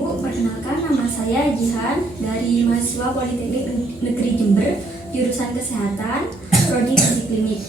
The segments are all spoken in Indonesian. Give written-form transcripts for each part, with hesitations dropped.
Ibu, perkenalkan nama saya Jihan dari mahasiswa Politeknik Negeri Jember, jurusan Kesehatan, prodi Uji Klinik.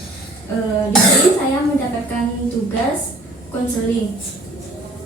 Di sini saya mendapatkan tugas konseling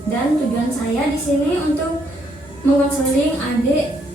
dan tujuan saya di sini untuk mengonseling adik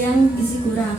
yang gizi kurang.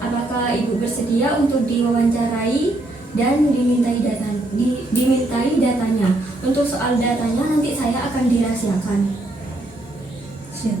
Apakah Ibu bersedia untuk diwawancarai dan dimintai datanya? Untuk soal datanya nanti saya akan dirahasiakan. Siap.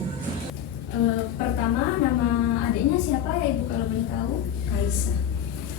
Pertama, nama adiknya siapa ya Ibu kalau boleh tahu? Aisyah.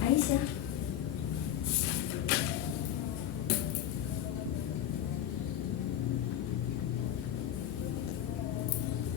Aisyah.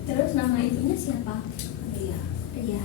Terus nama ibunya siapa? Iya. Ria.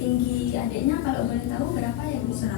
Tinggi adiknya kalau boleh tahu berapa ya Bu? 120.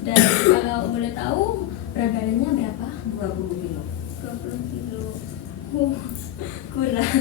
Dan kalau boleh tahu berat badannya berapa? 20 kilo. 20 kilo. Kurang.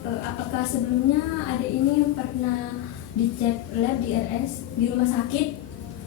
Apakah sebelumnya adik ini pernah dicek lab di RS di rumah sakit?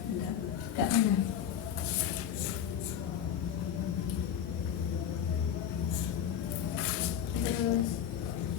Enggak. Gak pernah. Terus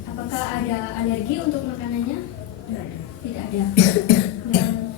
apakah ada alergi untuk makanannya? Enggak ada. Tidak ada. Dan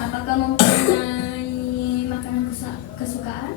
apakah mempunyai makanan kesukaan?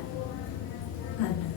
Ada.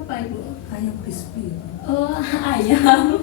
Apa Ibu? Ayam crispy. Oh, ayam.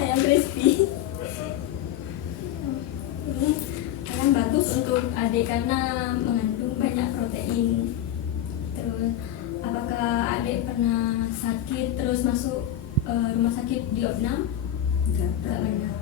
Ayam crispy. Ini ayam bagus untuk adik karena mengandung banyak protein. Terus apakah adik pernah sakit terus masuk rumah sakit di Opnam? Enggak Tidak ada. pernah.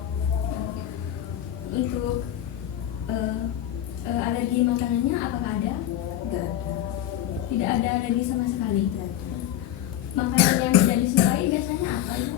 Untuk alergi makanannya apakah ada? Enggak ada. Tidak ada alergi sama sekali. Enggak ada. Makanan yang tidak disukai biasanya apa Ibu?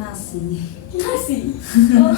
Nasi. Nasi. Oh,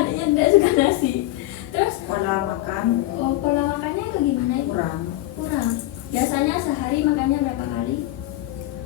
adiknya tidak suka nasi. Terus Pola makan pola makannya itu gimana Ibu? kurang. Kurang. Biasanya sehari makannya berapa kali?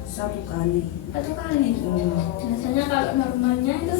1 kali. 1 kali. Biasanya kalau normalnya itu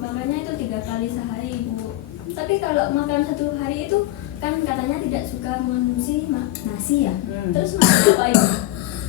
makannya itu 3 kali sehari Ibu. Tapi kalau makan 1 hari itu kan katanya tidak suka mengonsumsi nasi ya. Terus makan apa Ibu?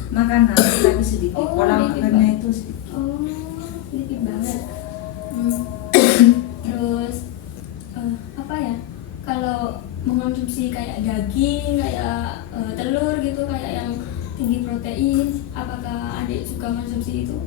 Makan nasi tapi sedikit. Oh, Pola sedikit, makannya Pak. itu sedikit. Oh, sedikit banget. Terus apa ya? Kalau mengonsumsi kayak daging, kayak telur gitu, kayak yang tinggi protein, apakah adik suka mengonsumsi itu?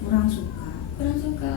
Kurang suka. Kurang suka.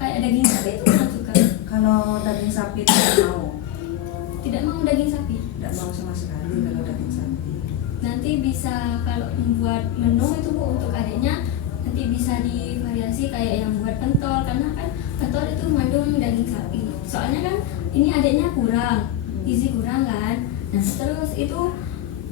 Kayak daging sapi itu kurang suka. Kalau daging sapi tidak mau. Tidak mau daging sapi. Tidak mau sama sekali kalau daging sapi. Nanti bisa kalau membuat menu itu Bu untuk adiknya nanti bisa divariasi kayak yang buat pentol karena kan pentol itu mengandung daging sapi. Soalnya kan ini adiknya kurang, gizi kurang kan. Nah terus itu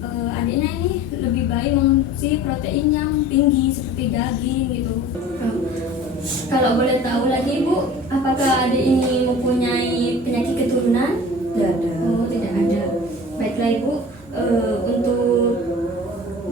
adiknya ini lebih baik mengonsumsi protein yang tinggi seperti daging gitu. Kalau boleh tahu lagi Bu, apakah adik ini mempunyai penyakit keturunan? Tidak ada. Oh, tidak ada. Baiklah Ibu, untuk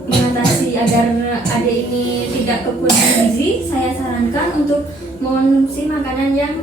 mengatasi agar adik ini tidak kekurangan gizi, saya sarankan untuk mengonsumsi makanan yang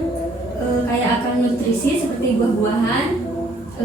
kaya akan nutrisi seperti buah-buahan,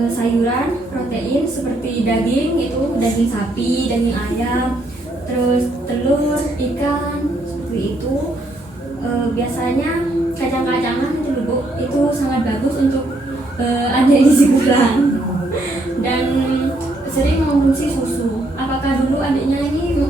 sayuran, protein seperti daging, itu daging sapi, daging ayam, terus telur, ikan, seperti itu. Biasanya kacang-kacangan itu Bu, itu sangat bagus untuk adik gizi kurang. Dan sering mengonsumsi susu. Apakah dulu adiknya ini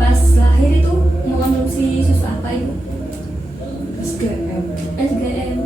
pas lahir itu mengonsumsi susu apa Ibu? SGM. SGM.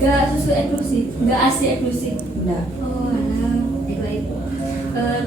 Gak susu eksklusif, gak ASI eksklusif. Enggak. Oh alah, baiklah Ibu.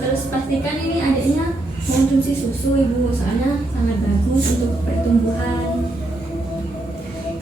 Terus pastikan ini adiknya mengonsumsi susu Ibu, soalnya sangat bagus untuk pertumbuhan.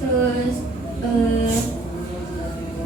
Terus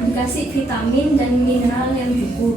dikasih vitamin dan mineral yang cukup.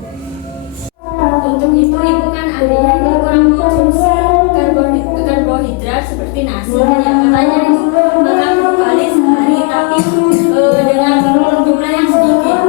Untuk itu Ibu kan adiknya ini kurang mengonsumsi karbohidrat seperti nasi ya, katanya itu makan 2 kali sehari tapi dengan jumlah yang sedikit.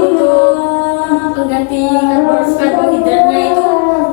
Untuk pengganti karbohidratnya itu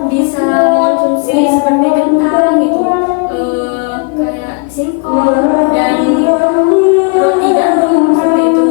bisa mengonsumsi seperti kentang gitu, kayak singkong dan roti gandum seperti itu.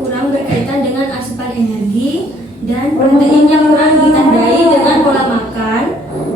kurang berkaitan dengan asupan energi, dan protein yang kurang ditandai dengan pola makan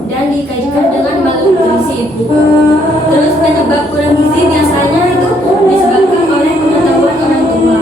dan dikaitkan dengan malnutrisi ibu. Terus penyebab kurang gizi biasanya itu disebabkan oleh pengetahuan orang tua.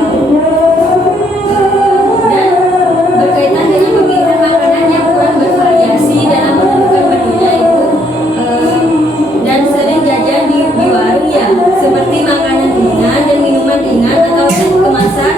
Dan berkaitan dengan pemilihan makanan yang kurang bervariasi dalam menentukan menunya itu, dan sering jajan di warung ya, seperti makanan ringan dan minuman ringan atau teh kemasan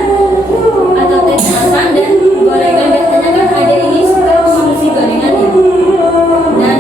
dan gorengan. Biasanya kan ada ini suka mengonsumsi gorengan ya, dan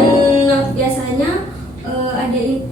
biasanya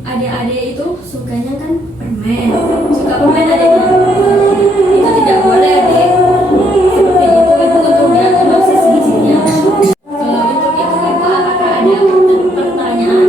adik-adik itu sukanya kan permen, suka permen adiknya. Itu tidak boleh adik, seperti itu untuk dia analisis gizinya. Untuk itu ibu apakah ada pertanyaan?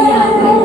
Iya, baik.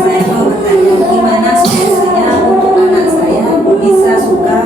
Saya mau bertanya, gimana solusinya untuk anak saya bisa suka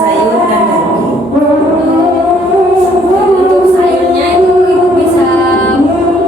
sayur dan daging? Untuk sayurnya itu ibu bisa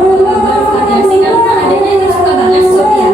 bervariasi karena adanya itu suka banget sup ya.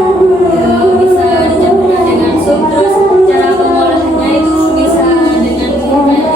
Bisa dicampurkan dengan sup. Terus cara pengolahannya itu bisa dengan kayak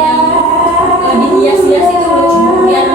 yang dihias-hias itu loh, biar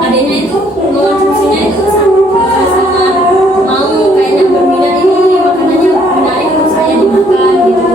adanya itu mengonsumsinya itu sangat mau kayaknya berminat, ini makanannya menarik untuk saya dimakan gitu.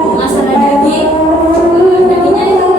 Untuk masalah daging, dagingnya itu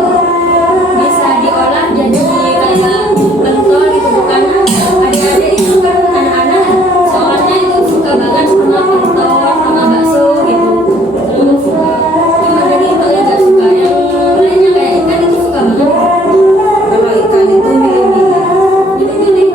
bisa diolah jadi kayak pentol gitu, bukan adik-adik itu kan anak-anak soalnya itu suka banget sama pentol sama bakso gitu. Terus cuma daging itu yang gak suka, yang lainnya kayak ikan itu suka banget. Kalau ikan itu milih-milih. Pilih-pilih.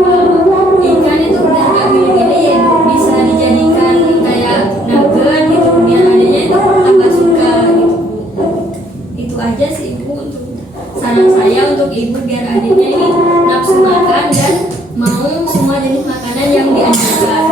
Kalau ikan itu udah gak pilih-pilih ya, bisa dijadikan kayak nugget gitu biar adanya itu tambah suka gitu. Itu aja sih ibu untuk saran saya untuk ibu biar adiknya ini nafsu makan dan mau semua jenis makanan yang dianjurkan.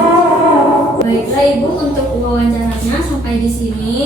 Baiklah ibu, untuk wawancaranya sampai di sini.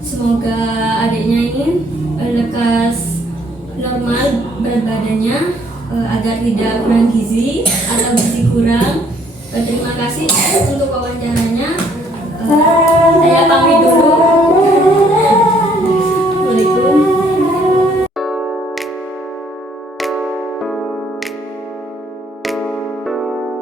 Semoga adiknya ini lekas normal berat badannya, agar tidak kurang gizi atau gizi kurang. Terima kasih untuk wawancaranya. Saya pamit dulu.